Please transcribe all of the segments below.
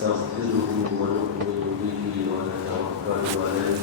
ونستغفره ونؤمن به ونتوكل عليه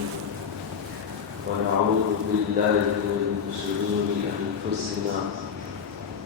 ونعوذ بالله من شرور أنفسنا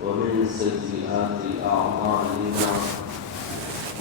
ومن سيئات أعمالنا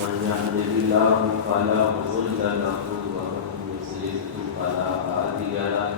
من يهده الله فلا مضل له ومن يضلل فلا هادي له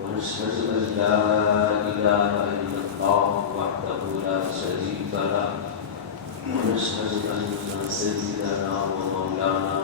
ونشهد أن لا إله إلا الله وحده لا شريك له ونشهد أن سيدنا ومولانا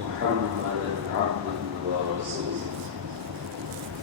محمدا عبده ورسوله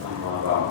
أما بعد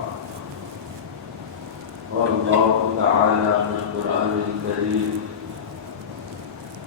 قال الله تعالى في القرآن الكريم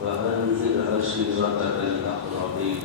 وأنذر عشيرتك الأقربين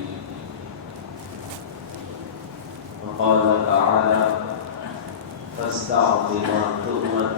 وقال تعالى فاصدع بما تؤمر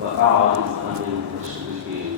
وأعرض عن المشركين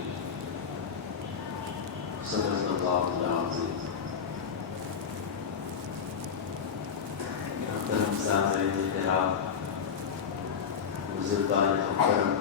صدق الله العظيم. محترم سامعین کرام، بزرگان محترم،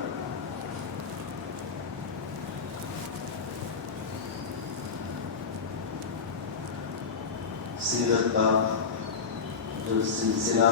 سیرت کا جو سلسلہ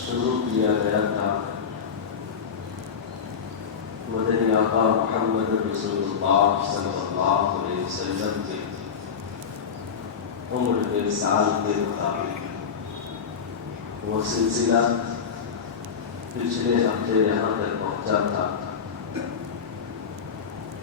شروع کیا گیا تھا مدنی آقا محمد رسول اللہ صلی اللہ علیہ وسلم کے عمر کے سال کے مطابق، وہ سلسلہ پچھلے ہفتے یہاں تک پہنچا تھا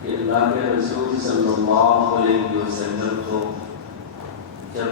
کہ اللہ کے رسول صلی اللہ علیہ وسلم کو جب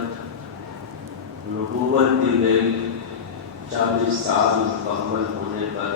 نبوت دی گئی 40 سال مکمل ہونے پر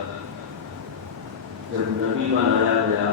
جب نبی بنایا گیا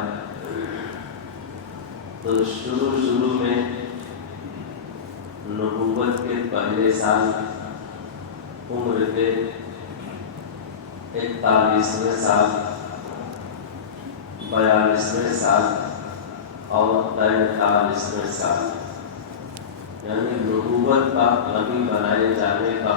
تو شروع میں نبوت کے پہلے سال عمر کے 41ویں سال 42ویں سال اور 43ویں سال، یعنی نبوت کا نبی بنائے جانے کا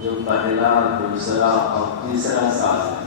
جو پہلا، دوسرا اور تیسرا سال ہے،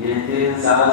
یہ 3 سال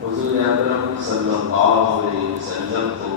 حضور اکرم صلی اللہ علیہ وسلم کو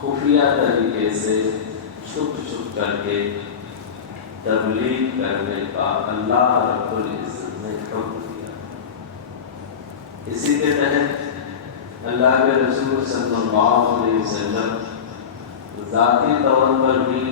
خفیہ طریقے سے چھپ کر کے تبلیغ کرنے کا اللہ رب العزت نے حکم دیا۔ اسی کے تحت اللہ کے رسول صلی اللہ علیہ وسلم ذاتی طور پر بھی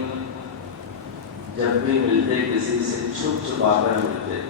جب بھی ملتے کسی سے چھپا کر ملتے،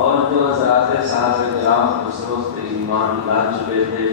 اور جو حضرات صحابہ کرام اس وقت ایمان لا چکے تھے،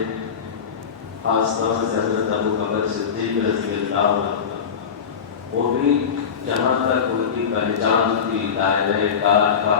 خاص طور سے حضرت ابو بکر صدیق رضی اللہ عنہ، وہ بھی جہاں تک ان کی پہچان کی دائرہ کار کا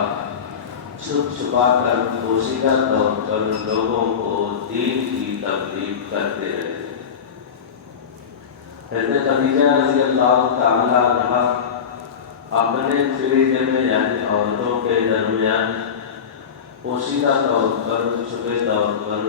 چھپا کر پوشیدہ طور پر لوگوں کو دین کی تبلیغ کرتے رہے۔ حضرت خدیجہ رضی اللہ تعالی عنہا اپنے فریقے میں یعنی عورتوں کے درمیان پوشیدہ طور پر، چھپے طور پر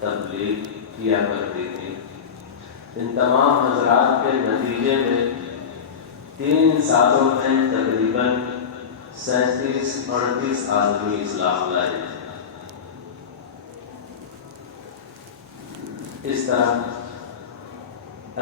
تبلیغ کیا کرتی تھی۔ ان تمام حضرات کے نتیجے میں 3 سالوں میں تقریباً 37-38 آدمی اسلام لائے۔ اس طرح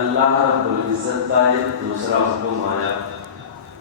اللہ رب العزت کا ایک دوسرا حکم آیا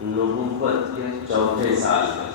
نبوت کے 4تھے سال میں۔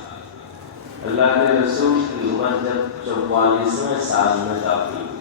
اللہ کے رسول کی عمر جب 44ویں سال میں داخل ہوئی،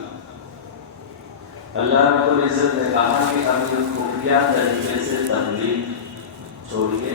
اللہ رب العزت نے کہا کہ اب یہ خفیہ طریقے سے تبلیغ چھوڑیے،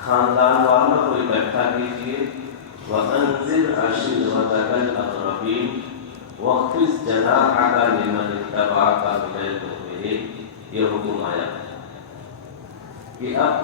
خاندان والوں کو اکٹھا کیجیے، وَأَنذِرْ عَشِيرَتَكَ الْأَقْرَبِينَ وَاخْفِضْ جَنَاحَكَ لِمَنِ اتَّبَعَكَ مِنَ الْمُؤْمِنِينَ۔ یہ حکم آیا کہ اب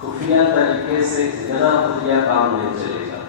خفیہ طریقے سے اتنا خفیہ کام نہیں چلے گا،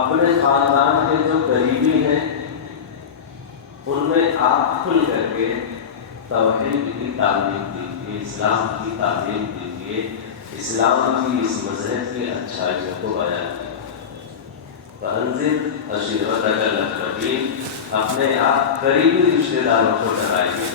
اپنے خاندان کے جو قریبی ہیں ان میں آپ کھل کر کے توحید کی تعلیم دیجیے، اسلام کی تعلیم دیجیے، اسلام کی اس مذہب کی اچھائیوں کو بیان کیجیے۔ فَأَنذِرْ عَشِيرَتَكَ الْأَقْرَبِينَ، اپنے آپ قریبی رشتہ داروں کو ڈرائیے،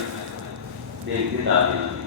دین کی تعلیم دیجیے۔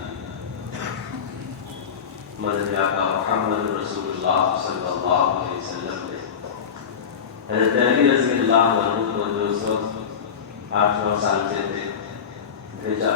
مدنی آقا محمد رسول اللہ صلی اللہ علیہ وسلم نے حضرت علی رضی اللہ عنہ کو جو اس وقت 8-9 سال کے تھے، بھیجا،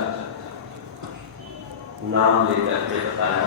نام لے کر کے بتایا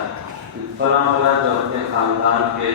کہ فلاں فلاں جو اپنے خاندان کے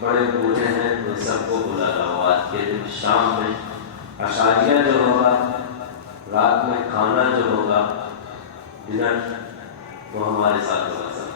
بڑے بوڑھے ہیں وہ سب کو بلا لاؤ، آج کے دن شام میں عشاریہ جو ہوگا، رات میں کھانا جو ہوگا، ڈنر، وہ ہمارے ساتھ ہوگا سب۔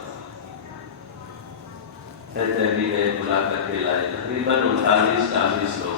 دہلی گئے، بلا کر کے لائے، تقریباً 39-40 لوگ۔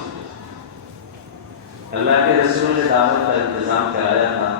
اللہ کے رسول نے دعوت کا انتظام کرایا تھا،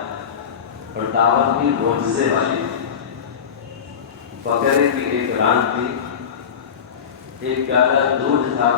اور دعوت بھی معجزے والی تھی۔ بکرے کی ایک ران تھی، ایک پیالہ دودھ تھا،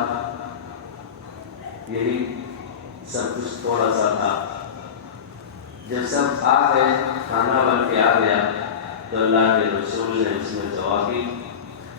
یہی سب کچھ تھوڑا سا تھا۔ جب سب آ گئے، کھانا بن کے آ گیا، تو اللہ کے رسول نے اس میں دعا کی،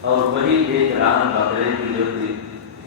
اور وہی ایک ران بکرے کی جو تھی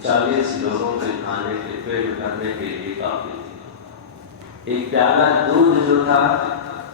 40 لوگوں کے کھانے کے پیٹ بھرنے کے لیے کافی تھی۔ ایک پیالہ دودھ جو تھا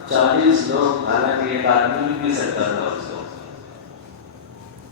40 لوگ، حالانکہ ایک آدمی بھی پی سکتا تھا اس کو،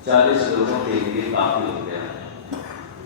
40 لوگوں کے لیے کافی ہو گیا۔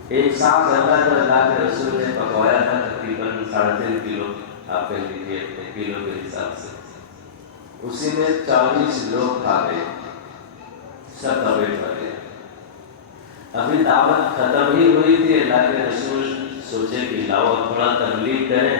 ایک ساتھ اللہ جو اللہ کے رسول نے پکوایا تھا، تقریباً 3.5 کلو، آپ کہہ لیجیے کلو کے حساب سے، اسی میں 40 لوگ کھا گئے، سب کا پیٹ بھر گیا۔ ابھی دعوت ختم ہی ہوئی تھی، اللہ کے رسول سوچے کہ لاؤ تھوڑا تبلیغ کریں،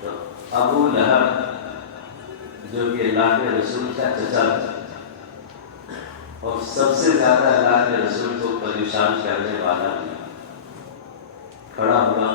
تو ابو لہب جو کہ اللہ کے رسول کا چچا تھا، اور سب سے زیادہ اللہ کے رسول کو پریشان کرنے والا بھی، کھڑا ہوا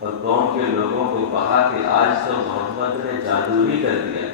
اور قوم کے لوگوں کو کہا کہ آج تو محمد نے جادو ہی کر دیا۔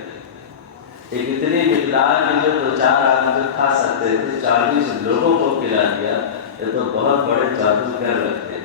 ایک اتنی مقدار میں جو 2-4 آدمی کھا سکتے تھے، 40 لوگوں کو کھلا دیا، یہ تو بہت بڑے جادو کر رکھتے۔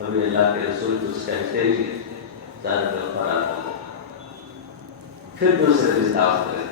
ابھی اللہ کے رسول کچھ کہتے ہی چاروں طرف آتا ہو۔ پھر دوسرے دن دعوت کر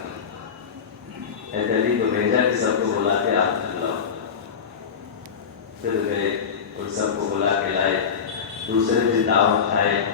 دہلی کو بھیجا کہ سب کو بلا کے آپ بلاؤ۔ پھر گئے، ان سب کو بلا کے لائے، دوسرے دن دعوت کھائے،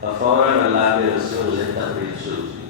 اور فوراً اللہ کے رسول نے تقریر شروع کی۔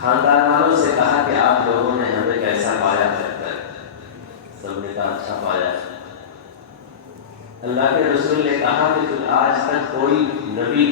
خاندان والوں سے کہا کہ آپ لوگوں نے ہمیں کیسا پایا ہے؟ سب نے کہا اچھا پایا۔ اللہ کے رسول نے کہا کہ آج تک کوئی نبی،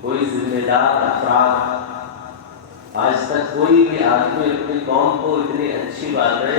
کوئی ذمہ دار افراد، آج تک کوئی بھی آدمی اپنی قوم کو اتنی اچھی باتیں،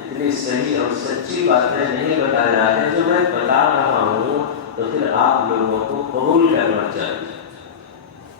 اتنی صحیح اور سچی باتیں نہیں بتایا ہے جو میں بتا رہا ہوں، تو پھر آپ لوگوں کو قبول کرنا چاہیے۔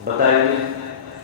بتائیے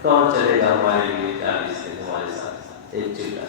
کون چلے گا ہمارے لیے 40 دن ہمارے ساتھ؟ ایک چلا۔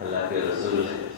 اللہ کے رسول نے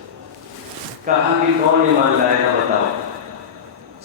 کہا کہ کون ایمان لائے گا بتاؤ؟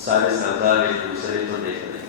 سارے سردار ایک دوسرے کو دیکھ رہے،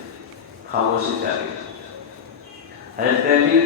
خاموشی چاہیے۔ حضرت علی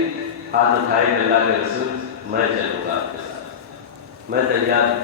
ہاتھ اٹھائے کہ اللہ کے رسول میں چلوں گا آپ کے ساتھ، میں تیار ہوں۔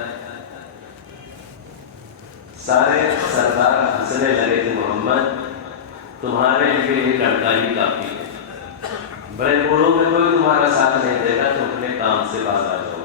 سارے سردار ہنسنے لگے کہ محمد تمہارے لیے یہ لڑکا ہی کافی ہے، بڑے بوڑھوں میں کوئی تمہارا ساتھ نہیں دے گا، تم اپنے کام سے باز آ جاؤ۔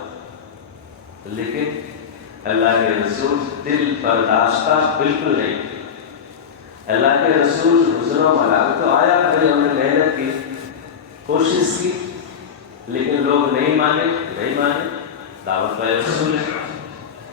لیکن اللہ کے رسول دل برداشتہ بالکل نہیں تھے۔ اللہ کے رسول حزن و ملال تو آیا، پھر ہم نے محنت کی، کوشش کی، لیکن لوگ نہیں مانے، دعوت کا رسول ہے،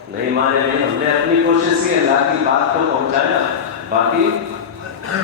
نہیں مانے، نہیں، ہم نے اپنی کوشش کی، اللہ کی بات کو پہنچایا، باقی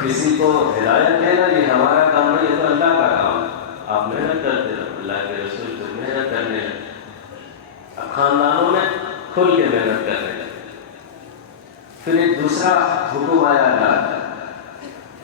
کسی کو ہدایت دینا یہ ہمارا کام نہیں، یہ تو اللہ کا کام ہے، آپ محنت کرتے رہو۔ اللہ کے رسول کو محنت کرنے لگے، خاندانوں میں کھل کے محنت کرنے لگے۔ پھر ایک دوسرا حکم آیا اللہ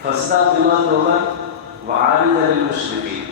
فَاسْتَقْ بِمَا تُؤْمَرُ وَأَعْرِضْ عَنِ الْمُشْرِكِينَ،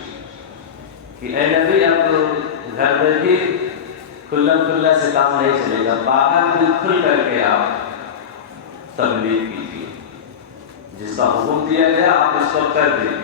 کہ اے نبی اب گھر میں بھی کھلا سے کام نہیں چلے گا، باہر بھی کھل کر کے آپ تبلیغ کیجیے، جس کا حکم دیا گیا آپ اس کو کر دیجیے۔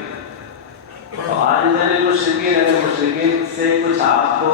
وَأَعْرِضْ عَنِ الْمُشْرِكِينَ، اگر مشرکین سے کچھ آپ کو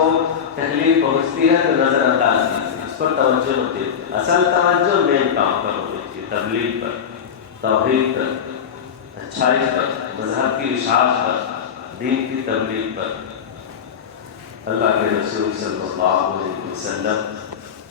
تکلیف پہنچتی ہے تو نظر انداز کیجیے، اس پر توجہ مت دیجیے، اصل توجہ مین کام پر ہو دیجیے، تبلیغ پر، توحید پر، اچھائی پر، مذہب کی اشاعت پر، دین کی تبلیغ پر۔ اللہ کے رسول صلی اللہ علیہ وسلم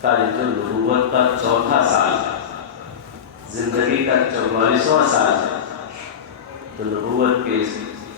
کا جو نبوت کا 4تھا سال ہے، زندگی کا 44واں سال ہے، تو نبوت کے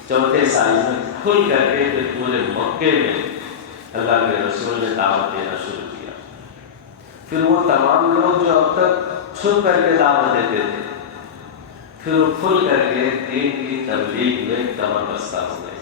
4تھے سال میں کھل کر کے پورے مکے میں اللہ کے رسول نے دعوت دینا شروع کیا۔ پھر وہ تمام لوگ جو اب تک چھپ کر کے دعوت دیتے تھے، پھر وہ کھل کر کے دین کی تبلیغ میں کمر بستہ ہو گئے۔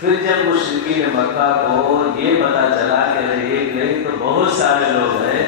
پھر جب مشرکین مکہ کو یہ پتا چلا کہ ایک نہیں تو بہت سارے لوگ ہیں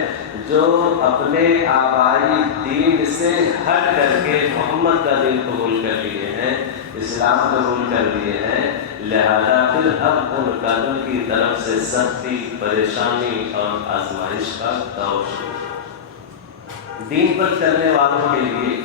جو اپنے آبائی دین سے ہٹ کر کے محمد کا دین قبول کر لیے ہیں، اسلام قبول کر لیے ہیں، لہذا پھر اب ان قانون کی طرف سے سختی، پریشانی اور آزمائش کا دور شروع۔ دین پر چلنے والوں کے لیے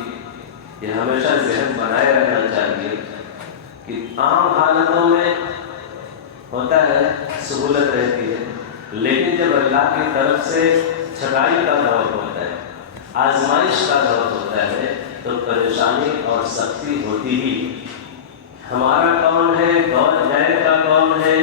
یہ ہمیشہ ذہن بنائے رکھنا چاہیے کہ عام حالتوں میں ہوتا ہے سہولت رہتی ہے، لیکن جب اللہ کی طرف سے چھٹائی کا دور ہوتا ہے، آزمائش کا دور ہوتا ہے، تو پریشانی اور سختی ہوتی ہی۔ ہمارا کون ہے، غیر کا کون ہے،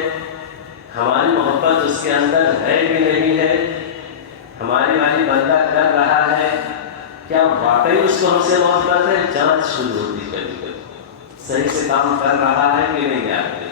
ہماری محبت اس کے اندر ہے کہ نہیں ہے، ہماری والی بندہ کر رہا ہے، کیا واقعی اس کو ہم سے محبت ہے، جانچ شروع ہوتی کبھی کبھی، صحیح سے کام کر رہا ہے کہ نہیں آگے،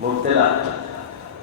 مبتلا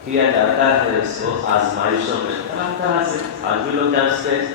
کیا جاتا ہے اس کو آزمائشوں میں طرح طرح سے۔ آج بھی لوگ جانچتے ہیں،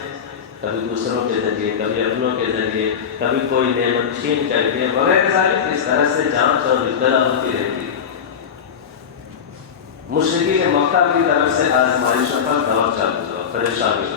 کبھی دوسروں کے ذریعے، کبھی اپنوں کے ذریعے، کبھی کوئی نعمت چھین کر کے وغیرہ ساری اس طرح سے جانچ اور ابتلا ہوتی رہتی ہے۔ مشرکین مکہ کی طرف سے آزمائشوں کا دور چالو ہوا، پریشانی،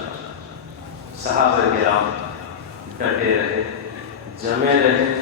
صحابہ کرام ڈٹے رہے، جمے رہے،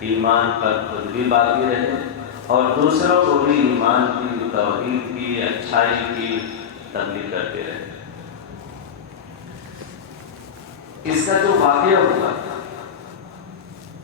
ایمان پر خود بھی باقی رہے اور دوسروں کو بھی ایمان کی، توحید کی، اچھائی کی تبلیغ کرتے رہے۔ اس کا جو واقعہ ہوا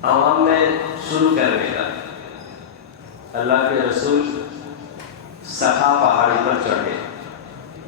عوام میں شروع کرنے کا، اللہ کے رسول صفا پہاڑی پر چڑھے۔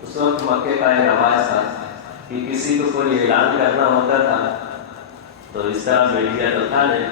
اس وقت مکے کا ایک رواج تھا کہ کسی کو کوئی اعلان کرنا ہوتا تھا تو اس طرح میڈیا تو تھا نہیں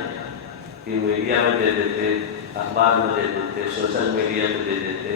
کہ میڈیا میں دے دیتے، اخبار میں دے دیتے، سوشل میڈیا میں دے دیتے۔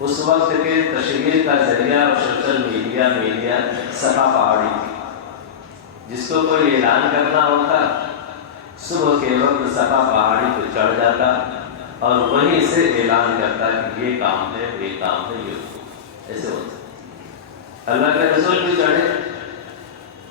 اس وقت کے تشہیر کا ذریعہ اور سوشل میڈیا صفا پہاڑی تھی۔ جس کو کوئی اعلان کرنا ہوتا صبح کے وقت صفا پہاڑی پہ چڑھ جاتا اور وہیں سے اعلان کرتا کہ یہ کام ہے، یہ کام ہے، یہ ایسے ہوتا۔ اللہ کے رسول بھی چڑھے،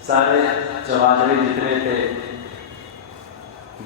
سارے چوادری جتنے تھے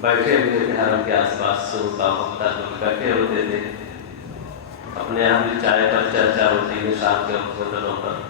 بیٹھے ہوئے تھے حرم کے آس پاس، صبح کا وقت تک اکٹھے ہوتے تھے، اپنے یہاں بھی چائے پر چرچا ہوتی ہے، شام کے ہوٹلوں پر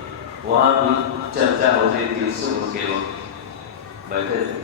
وہاں بھی چرچا ہوتی تھی، صبح کے وقت بیٹھے تھے۔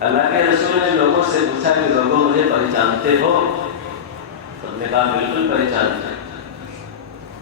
اللہ کے رسول نے لوگوں سے پوچھا کہ لوگوں مجھے پہچانتے ہو؟ سب نے کہا بالکل پہچانتے ہیں۔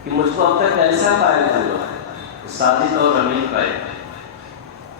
کہ مجھ کو اب تک ایسا پائے ہوا ہے، صادق اور امین پائے۔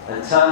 اچھا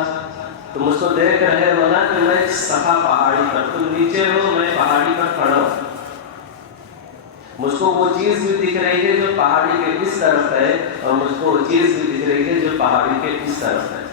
تو مجھ کو دیکھ رہے ہو نا کہ میں صفا پہاڑی پر، تم نیچے ہو، میں پہاڑی پر کھڑا ہوں۔ مجھ کو وہ چیز بھی دکھ رہی ہے جو پہاڑی کے اس طرف ہے، اور مجھ کو وہ چیز بھی دکھ رہی ہے جو پہاڑی کے اس طرف ہے۔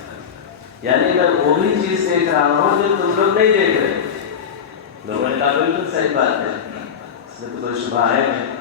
یعنی میں وہی چیز دیکھ رہا ہوں جو تم لوگ نہیں دیکھ رہے۔ لوگوں نے کہا بالکل صحیح بات ہے، اس میں تو کوئی شبہ ہے نہیں۔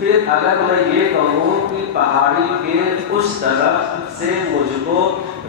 پھر اگر میں یہ کہوں کہ پہاڑی کے اس طرف سے مجھ کو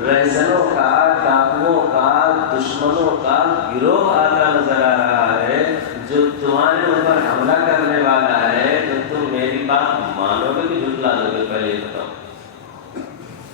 رہزنوں کا، ڈاکوؤں کا، دشمنوں کا گروہ آتا نظر آ رہا ہے جو تمہارے اوپر حملہ کرنے والا ہے، تو تم میری بات مانو گے کہ جھٹلا دو گے؟ پہلے یہ بتاؤ۔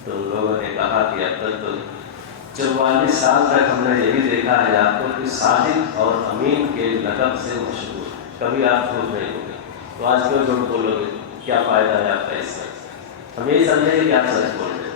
تو لوگوں نے کہا کہ اب تک تو 44 سال تک ہم نے یہی دیکھا ہے آپ کو کہ صادق اور امین کے لقب سے مشہور، کبھی آپ جھوٹ نہیں ہوگے، تو آج کیوں جھوٹ بولو گے؟ کیا فائدہ ہے آپ کا اس کا؟ ہم یہی سمجھیں کہ آپ سچ بول رہے ہیں۔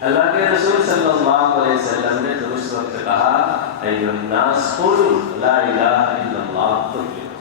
اللہ کے رسول صلی اللہ علیہ وسلم نے تو اس وقت کہا ایھا الناس قولوا لا الہ الا اللہ تفلحوا،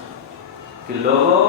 کہ لوگوں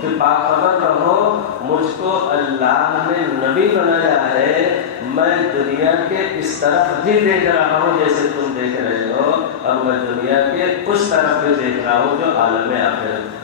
پھر باخبر رہو، مجھ کو اللہ نے نبی بنایا ہے، میں دنیا کے اس طرف بھی دیکھ رہا ہوں جیسے تم دیکھ رہے ہو، اور میں دنیا کے اس طرف بھی دیکھ رہا ہوں جو عالم آخرت ہے،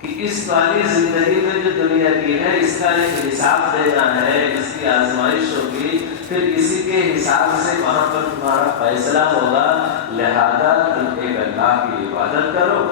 کہ اس والی زندگی میں جو دنیا کی ہے اس کا ایک حساب دینا ہے، اس کی آزمائش ہوگی، پھر اسی کے حساب سے وہاں پر تمہارا فیصلہ ہوگا۔ لہذا تم ایک اللہ کی عبادت کرو،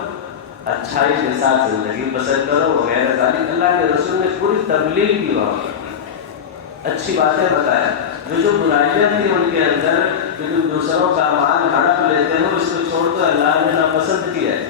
اچھائی کے ساتھ زندگی بسر کرو وغیرہ ذالک۔ اللہ کے رسول نے پوری تبلیغ کی، وہاں پر اچھی باتیں بتایا، جو برائیاں تھیں ان کے اندر کہ تم دوسروں کا مال ہڑپ لیتے ہو، اس کو چھوڑ تو اللہ نے ناپسند کیا ہے۔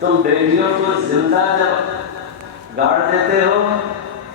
تم بیٹیوں کو زندہ جب گاڑ دیتے ہو،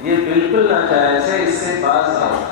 یہ بالکل ناجائز ہے، اس سے باز آؤ۔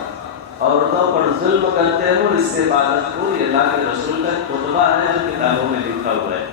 عورتوں پر ظلم کرتے ہو، اس سے عبادت پوری اللہ کے رسول کا خطبہ ہے جو کتابوں میں لکھا ہوا ہے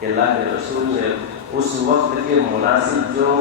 کہ اللہ کے رسول نے اس وقت کے مناسب جو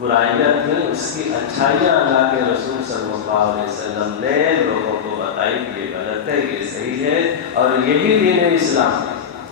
برائیاں تھیں اس کی اچھائیاں اللہ کے رسول صلی اللہ علیہ وسلم نے لوگوں کو بتائی کہ یہ غلط ہے، یہ صحیح ہے، اور یہی دین اسلام،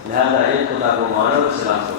لہذا ایک خدا کو مانو، اسلام کو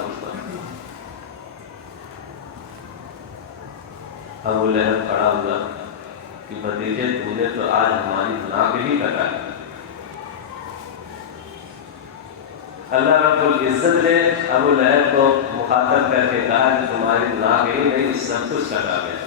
ابو لہب کھڑا ہوا کہ بھتیجے تم نے تو آج ہماری ناک ہی کٹا لی۔ اللہ رب العزت نے ابو لہب کو مخاطب کر کے کہا کہ تمہاری ناک ہی نہیں سب کچھ کٹا گیا،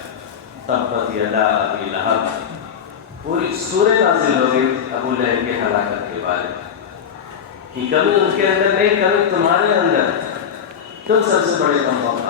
تبت یدا ابی لہب، پوری سورہ نازل ہو گئی ابو لہب کے ہلاکت کے بارے میں کہ کبھی ان کے اندر نہیں، کبھی تمہارے اندر، تم سب سے بڑے کم وقت۔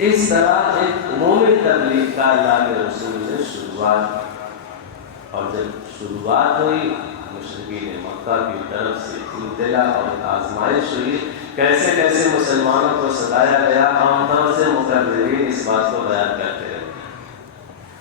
اس طرح ایک عمومی تبلیغ کا اللہ کے رسول نے شروعات، اور جب شروعات ہوئی مشرکین مکہ کی طرف سے ابتلا اور آزمائش ہوئی، کیسے کیسے مسلمانوں کو ستایا گیا، عام طور سے مقررین اس بات کو بیان کرتے ہیں۔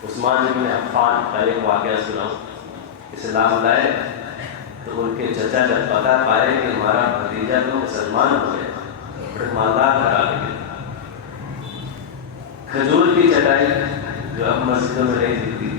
عثمان بن عفان کا ایک واقعہ سناؤ، اسلام لائے تو ان کے چچا جب پتہ پائے کہ ہمارا بھتیجا تو مسلمان ہو گیا، بڑے مالدار گھر آ گئے، کھجور کی چٹائی جو اب مسجدوں میں نہیں دکھتی،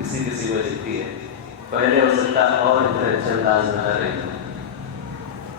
کسی کسی میں دکھتی ہے، پہلے ہو سکتا اور اتنے اچھے انداز میں نہ رہی،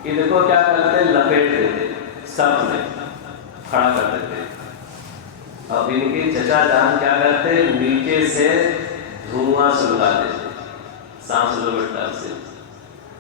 کہ دیکھو کیا کرتے، لپیٹ دیتے، سب میں کھڑا کر دیتے، اب ان کی چچا جان کیا کرتے، نیچے سے دھواں سلگا دیتے، سانس لو بیٹا سے،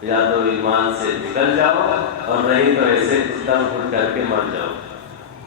یا تو ایمان سے نکل جاؤ اور نہیں تو ایسے دم گھٹ کر کے مر جاؤ،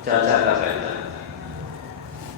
چاچا کا کہنا ہے۔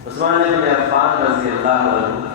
عثمان بن عفان رضی اللہ عنہ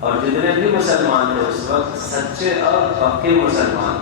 اور جتنے بھی مسلمان تھے اس وقت سچے اور پکے مسلمان،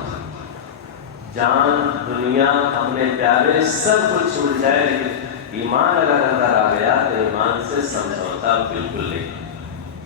جان دنیا اپنے پیارے سب کچھ چھوٹ جائے لیکن ایمان اگر اندر آ گیا تو ایمان سے سمجھوتا بالکل نہیں۔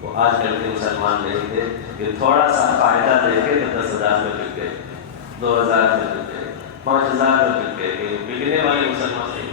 وہ آج کل کے مسلمان نہیں تھے کہ تھوڑا سا فائدہ دیکھے تو 10,000 میں بک گئے، 2,000 میں بک گئے، 5,000 میں بک گئے، کہ بکنے والے مسلمان نہیں۔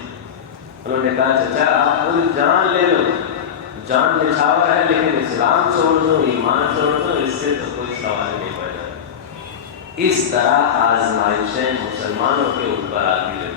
انہوں نے کہا چچا آپ پوری جان لے لو، جان نچھاور ہے لیکن اسلام چھوڑ دو، ایمان چھوڑ دو، اس سے تو کوئی سوال نہیں پیدا۔ اس طرح آزمائشیں مسلمانوں کے اوپر آتی رہی۔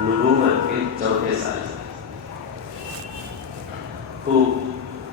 نبوت کے 4 سال خوب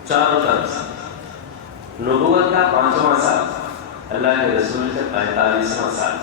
چاروں طرف سے، نبوت کا 5واں سال، اللہ کے رسول کے 45واں سال،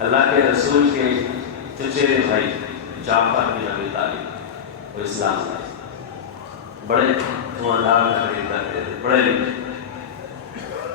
اللہ کے رسول کے چچیرے بھائی جعفر بن ابی طالب وہ اسلام لائے، بڑے دھواندار تقریر کرتے تھے، بڑے لکھے۔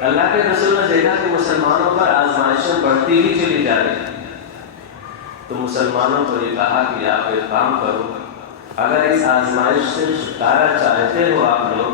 اللہ کے رسول نے دیکھا کہ مسلمانوں پر آزمائشیں بڑھتی ہی چلی جا رہی، تو مسلمانوں کو یہ کہا کہ آپ ایک کام کرو، اگر اس آزمائش سے چھٹکارا چاہتے ہو آپ لوگ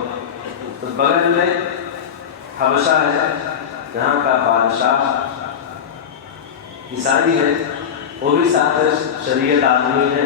تو بغل میں حبشہ ہے، یہاں کا بادشاہ عیسائی ہے، وہ بھی ساتھ شریعت آدمی ہے،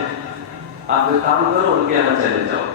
آپ ایک کام کرو ان کے یہاں چلے جاؤ،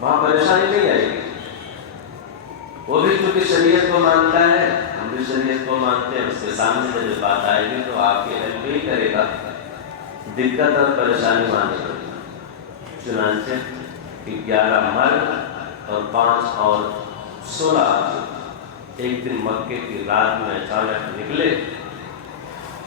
وہاں پریشانی نہیں آئے گی، وہ بھی چونکہ شریعت کو مانتا ہے، ہم بھی شریعت کو مانتے ہیں، اس کے سامنے سے جو بات آئے گی تو آپ کی ہیلپ نہیں کرے گا، دقت اور پریشانی ماننے کو۔ چنانچہ 11 مرد اور 5 اور 16 آدمی ایک دن مکے کی رات میں اچانک نکلے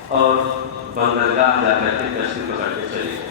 اور بندرگاہ جا کر کے کشتی پکڑ کے چلے گئے۔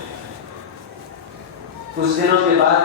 کچھ دنوں کے بعد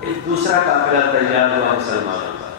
ایک دوسرا قافلہ تیار ہوا مسلمانوں کا،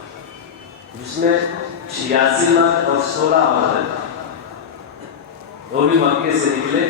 جس میں 86 مرد اور 16 عورتیں، وہ بھی مکے سے نکلے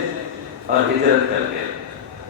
اور ہجرت کر گئے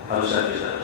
حبشہ کی طرف۔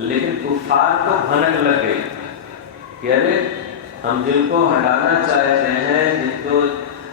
لیکن کفار کو بھنک لگ گئی کہ ارے ہم جن کو ہٹانا چاہتے ہیں، جن کو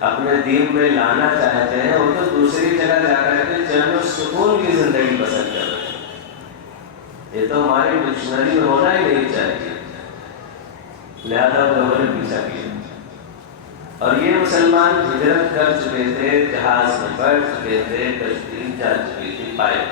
اپنے دین میں لانا چاہتے ہیں، وہ تو دوسری جگہ جا کر کے چین و سکون کی زندگی پسند کر رہے ہیں، یہ تو ہماری ڈکشنری میں ہونا ہی نہیں چاہیے، لہذا لوگوں نے پیچھا کیا۔ اور یہ مسلمان ہجرت کر چکے تھے، جہاز میں بیٹھ چکے تھے، کشتی جا چکی تھی پائے،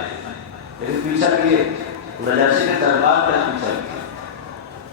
لیکن پیچھا کیے، نجاشی کے دربار تک پیچھا کیا،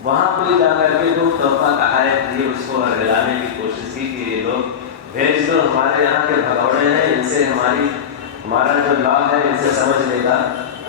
وہاں کوئی جا کر کے جو تحفہ تحائف دیے اس کو ہرگلانے کی کوشش کی کہ یہ لوگ بھیج دو، ہمارے یہاں کے بھگوڑے ہیں، ان سے ہمارا جو لا ہے ان سے سمجھ لے گا۔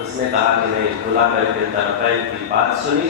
اس نے کہا کہ نہیں، بلا کر کے طرفین کی بات سنی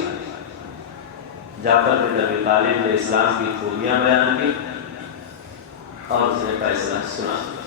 جعفر بن ابی طالب نے اسلام کی خوبیاں بیان کی اور اس نے فیصلہ سنا دیا،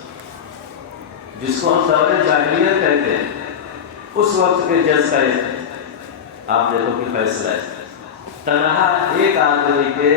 جس کو ہم دور جاہلیت کہتے ہیں۔ اس وقت کے جج کا آپ دیکھو کہ فیصلہ ہے، تنہا ایک آدمی کے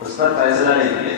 اس پر فیصلہ نہیں کیا۔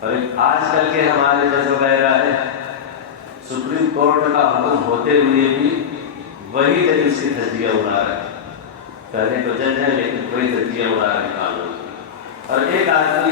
اور آج کل کے ہمارے جج وغیرہ ہے، سپریم کورٹ کا حکم ہوتے ہوئے بھی وہی جج اس کی دھجیاں اڑا رہے ہیں، پہلے تو جج ہے لیکن وہی دھجیاں اڑا رہے ہیں قانون کی۔ اور ایک آدمی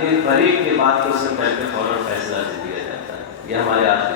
کے فریق کے بعد تو اس سے بیٹھ کے فوراً فیصلہ دے دیا جاتا ہے۔ یہ ہمارے آج کے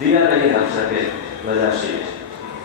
دیا نہیں رکھ سکے وجہ سے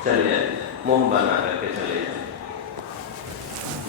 چلے جائے، منہ بنا کر کے چلے جائے۔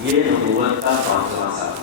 یہ نبوت کا 5واں سال،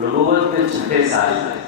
نبوت کے 6 سال میں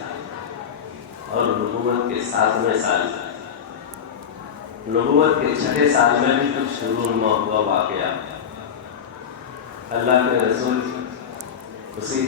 اور نبوت کے 7ویں سال میں، نبوت کے 6 سال میں بھی کچھ رونما ہوا واقعہ۔ اللہ کے رسول اسی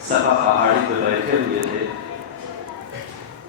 صفا پہاڑی پہ بیٹھے ہوئے تھے۔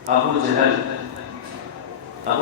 ابو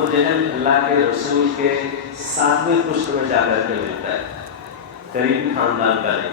جہل اللہ کے رسول کے 7ویں پشت میں جا کر کے ملتا ہے، قریبی خاندان کا نہیں۔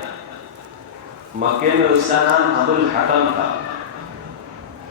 مکے میں اس کا نام ابو الحکم تھا،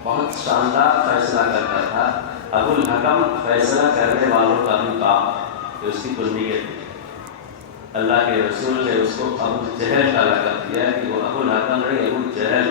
بہت شاندار فیصلہ کرتا تھا۔ ابو الحکم فیصلہ کرنے والوں کا بھی باپ، اس کی کلیت تھی۔ اللہ کے رسول نے اس کو ابو جہل کا لقب دیا کہ وہ ابو الحکم نہیں، ابو جہل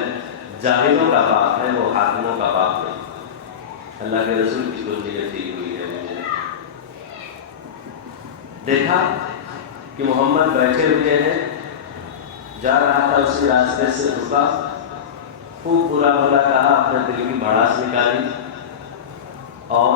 جاہلوں کا باپ ہے، وہ حاکموں کا باپ نہیں۔ اللہ کے رسول کی کلیت دی ہوئی ہے۔ دیکھا کہ محمد بیٹھے ہوئے ہیں، جا رہا تھا اسی راستے سے، رکا، خوب برا بھلا کہا، اپنے دل کی بھڑاس نکالی اور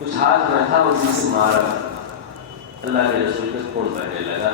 کچھ ہاتھ میں تھا اسی سے مارا۔ اللہ کے رسول کے خون بہنے لگا،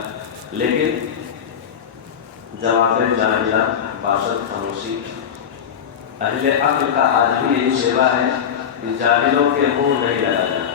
لیکن جواب جاہلہ باشد خاموشی۔ اہل عقل کا آج بھی یہی شیوا ہے کہ جاہلوں کے منہ نہیں لگا جاتا۔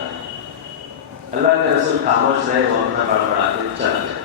اللہ کے رسول خاموش رہے، وہ اپنا بڑبڑا کے چل گئے۔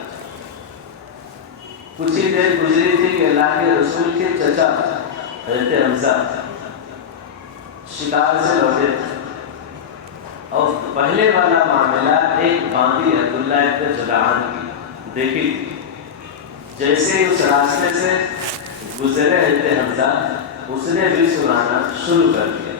کچھ ہی دیر گزری تھی کہ اللہ کے رسول کے چچا حضرت حمزہ شکار سے لوٹے تھے، اور پہلے والا معاملہ ایک باندی عبداللہ ابن جدعان کی دیکھی تھی۔ جیسے اس راستے سے گزرے حضرت حمزہ، اس نے بھی سنانا شروع کر دیا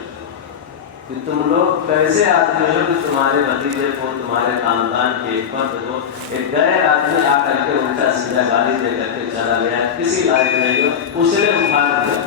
کہ تم لوگ کیسے آدمی ہو کہ تمہارے بھتیجے کو، تمہارے خاندان کے ایک فرد کو ایک غیر آدمی آ کر کے الٹا سیدھا گالی دے کر کے چلا گیا، کسی لائق نہیں ہو، اس نے اٹھا دیا۔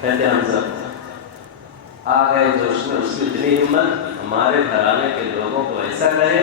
کہتے حمزہ آ گئے جوش میں، اس کی اتنی ہمت، ہمارے گھرانے کے لوگوں کو ایسا کہے،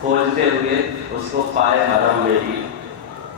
کھولتے ہوئے اس کو پائے حرم میں بھی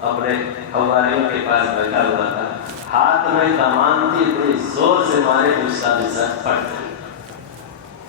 اپنے حواریوں کے پاس بیٹھا ہوا تھا، ہاتھ میں کمان تھی، اتنی زور سے مارے کہ اس کا بھی سر پھٹ گیا۔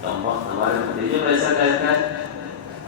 ہمارے بھتیجے کو ایسا کہتا ہے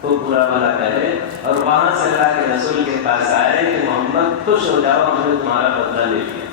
تو برا بھلا کہے، اور وہاں سے اللہ کے رسول کے پاس آئے کہ محمد خوش ہو جاؤ، ہم نے تمہارا بدلہ لے لیا۔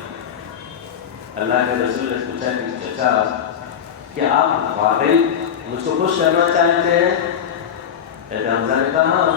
اللہ کے رسول نے پوچھا کہ چچا کیا آپ واقعی مجھ کو خوش کرنا چاہتے ہیں؟ حمزہ نے کہا ہاں۔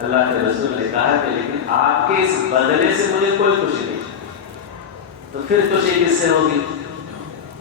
اللہ کے رسول نے کہا کہ لیکن آپ کے اس بدلے سے مجھے کوئی خوشی نہیں، تو پھر خوشی کس سے ہوگی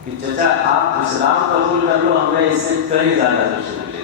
کہ چچا آپ اسلام قبول کر لو، ہمیں اس سے کہیں زیادہ خوشی ملے۔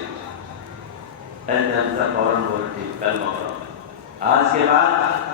حمزہ فوراً بول ٹھیک، کلمہ پڑھو، آج کے بعد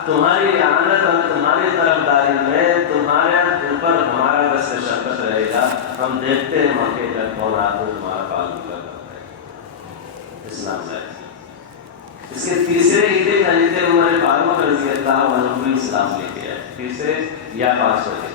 تمہاری اعانت اور تمہاری طرفداری میں تمہارے اوپر ہمارا بس شفقت رہے گا، ہم دیکھتے ہیں مکے تک کون آدمی تمہارا پالن کرتا ہے۔ اسلام ہے۔ اس کے تیسرے ہجری حضرت عمر فاروق رضی اللہ عنہ بھی اسلام لے کے آئے، تیسرے یا 500 تھے۔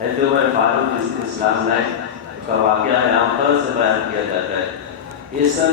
حضرت عمر فاروق جس نے اسلام لائے کا واقعہ ہے، عام طور سے بیان کیا جاتا ہے، یہ سن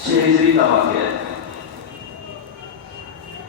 6 ہجری کا واقعہ ہے۔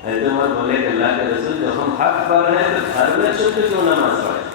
حضرت عمر بولے کہ اللہ کے رسول جب ہم حق پر ہیں تو گھر میں چھپ کے کیوں نماز پڑھیں؟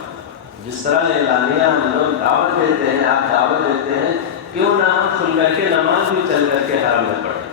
جس طرح اعلانیہ ہم لوگ دعوت دیتے ہیں، آپ دعوت دیتے ہیں، کیوں نہ ہم کھل کر کے نماز بھی چل کر کے حرم میں پڑھیں؟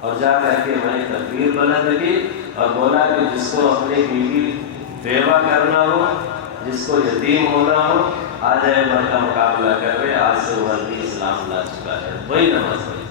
اور جا کر کے میں نے تکبیر بلند کی اور بولا کہ جس کو اپنی بیوی بیوہ کرنا ہو، جس کو یتیم ہونا ہو، آ جائے عمر کا مقابلہ کر رہے، آج سے عمر بھی اسلام لا چکا ہے۔ وہی نماز پڑھی۔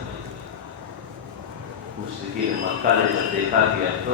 مشرکین مکہ نے جب دیکھا کہ اب تو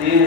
3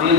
3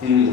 3